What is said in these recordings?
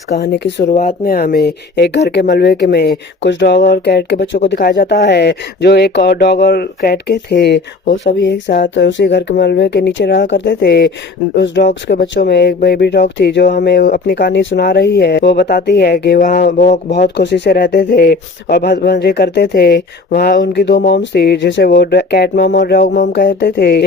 इस कहानी की शुरुआत में हमें एक घर के मलबे के में कुछ डॉग और कैट के बच्चों को दिखाया जाता है। जो एक और डॉग और कैट के थे, वो सभी एक साथ उसी घर के मलबे के नीचे रहा करते थे। उस डॉग्स के बच्चों में एक बेबी डॉग थी जो हमें अपनी कहानी सुना रही है। वो बताती है कि वहाँ वो बहुत खुशी से रहते थे और बहुत मजे करते थे। वहाँ उनकी दो मॉम्स थी जिसे वो कैट मॉम और डॉग मॉम कहते थे।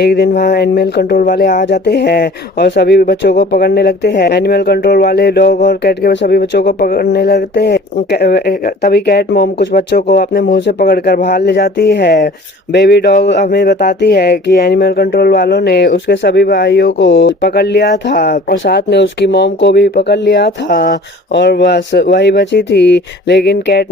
एक दिन वहाँ एनिमल कंट्रोल वाले आ जाते हैं और सभी बच्चों को पकड़ने लगते हैं। एनिमल कंट्रोल वाले डॉग और कैट के सभी बच्चों को पकड़ने लगते हैं। तभी कैट मॉम कुछ बच्चों को अपने मुंह से पकड़कर बाहर ले जाती है। बेबी डॉग हमें बताती है कि एनिमल कंट्रोल वालों ने उसके सभी भाइयों को पकड़ लिया था और साथ में उसकी मॉम को भी पकड़ लिया था और बस वही बची थी। लेकिन कैट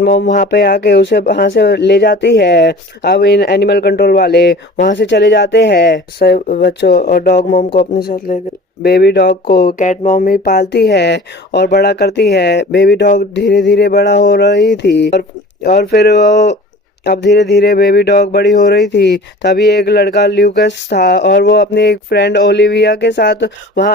मॉम वहां पे आके उसे वहां से ले जाती है। अब इन एनिमल कंट्रोल वाले वहां से चले जाते हैं सब बच्चों और डॉग मॉम को अपने साथ ले। बेबी डॉग को कैट मॉम ही पालती है और बड़ा करती है। बेबी डॉग धीरे धीरे बड़ा हो रही थी और फिर वो अब धीरे धीरे बेबी डॉग बड़ी हो रही थी। तभी एक लड़का ल्यूकस था और वो अपनी एक फ्रेंड ओलिविया के साथ वहां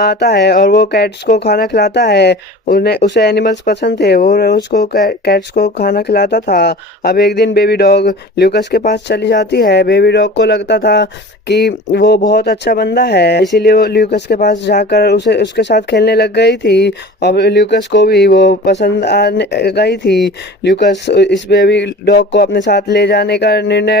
आता है और वो कैट्स को खाना खिलाता है। उन्हें उसे एनिमल्स पसंद थे, वो उसको कैट्स को खाना खिलाता था। अब एक दिन बेबी डॉग ल्यूकस के पास चली जाती है। बेबी डॉग को लगता था कि वो बहुत अच्छा बंदा है, इसीलिए वो ल्यूकस के पास जाकर उसे उसके साथ खेलने लग गई थी। अब ल्यूकस को भी वो पसंद आने गई थी। ल्यूकस इस बेबी डॉग को अपने साथ ले जाने का निर्णय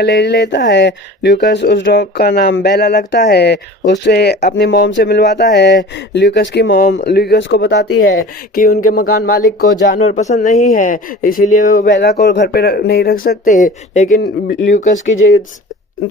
ले लेता है। ल्यूकस उस डॉग का नाम बेला रखता है, उसे अपनी मॉम से मिलवाता है। ल्यूकस की मॉम ल्यूकस को बताती है कि उनके मकान मालिक को जानवर पसंद नहीं है, इसीलिए वो बेला को घर पे नहीं रख सकते। लेकिन ल्यूकस की जिद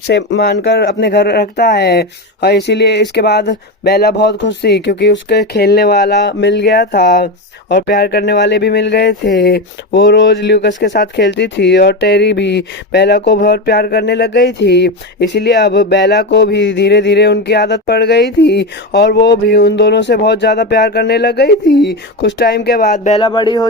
से मानकर अपने घर रखता है और इसीलिए इसके बाद बेला बहुत खुश थी क्योंकि उसके खेलने वाला मिल गया था और प्यार करने वाले भी मिल गए थे। वो रोज ल्यूकस के साथ खेलती थी और टेरी भी बेला को बहुत प्यार करने लग गई थी। इसीलिए अब बेला को भी धीरे धीरे उनकी आदत पड़ गई थी और वो भी उन दोनों से बहुत ज्यादा प्यार करने लग गई थी। कुछ टाइम के बाद बेला बड़ी हो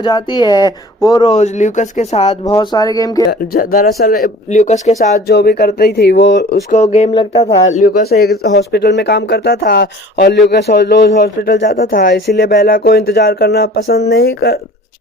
जाती है। वो रोज ल्यूकस के साथ बहुत सारे गेम के दरअसल ल्यूकस के साथ जो भी करती थी वो उसको गेम लगता था। ल्यूकस एक हॉस्पिटल में काम करता था और ल्यूकस रोज हॉस्पिटल जाता था, इसीलिए बेला को इंतजार करना पसंद नहीं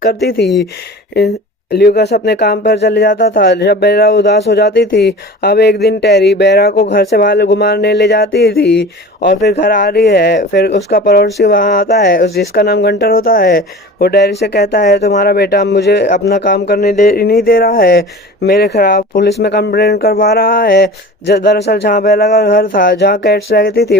करती थी। ल्यूकस अपने काम पर चले जाता था जब बेला उदास हो जाती थी। अब एक दिन टेरी बेला को घर से बाहर घुमाने ले जाती थी और फिर घर आ रही है। फिर उसका पड़ोसी वहां आता है जिसका नाम घंटर होता है। वो टेरी से कहता है, तुम्हारा बेटा मुझे अपना काम करने नहीं दे रहा है, मेरे खिलाफ पुलिस में कंप्लेंट करवा रहा है। दरअसल जहाँ बेला का घर था, जहाँ कैट्स रहती थी,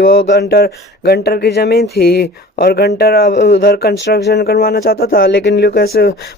वो घंटर घंटर की जमीन थी और घंटर अब उधर कंस्ट्रक्शन करवाना चाहता था। लेकिन ल्यूकस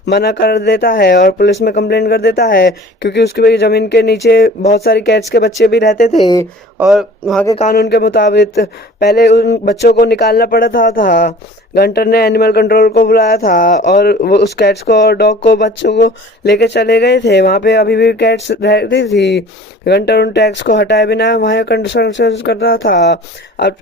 मना कर देता है और पुलिस में कंप्लेंट कर देता है क्योंकि उसकी जमीन के नीचे बहुत सारी कैट्स के बच्चे भी रहते थे और वहाँ के कानून के मुताबिक पहले उन बच्चों को निकालना पड़ता था। घंटर ने एनिमल कंट्रोल को बुलाया था और वो उस कैट्स को और डॉग को बच्चों को लेकर चले गए थे। वहाँ पे अभी भी कैट्स रहती थी। घंटर उन टैक्स को हटाए बिना वहाँ कंस्ट्रक्शन करता था। अब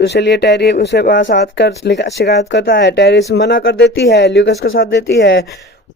इसलिए टेरी उसे पास आकर शिकायत करता है। टेरिस मना कर देती है, ल्यूकस का साथ देती है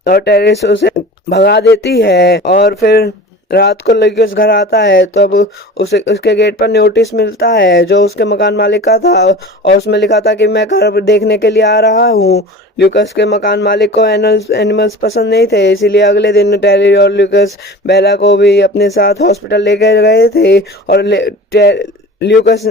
और टेरिस उसे भगा देती है और फिर रात को ल्यूकस घर आता है तो अब उसे उसके गेट पर नोटिस मिलता है जो उसके मकान मालिक का था और उसमें लिखा था कि मैं घर देखने के लिए आ रहा हूँ। ल्यूकस के मकान मालिक को एनिमल्स पसंद नहीं थे, इसीलिए अगले दिन टेरी और ल्यूकस बेला को भी अपने साथ हॉस्पिटल लेकर गए थे और ल्यूकस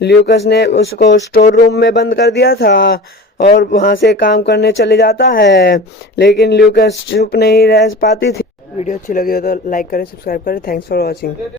ल्यूकस ने उसको स्टोर रूम में बंद कर दिया था और वहां से काम करने चले जाता है। लेकिन ल्यूकस चुप नहीं रह पाती थी। वीडियो अच्छी लगी हो तो लाइक करें, सब्सक्राइब करें। Thanks for watching.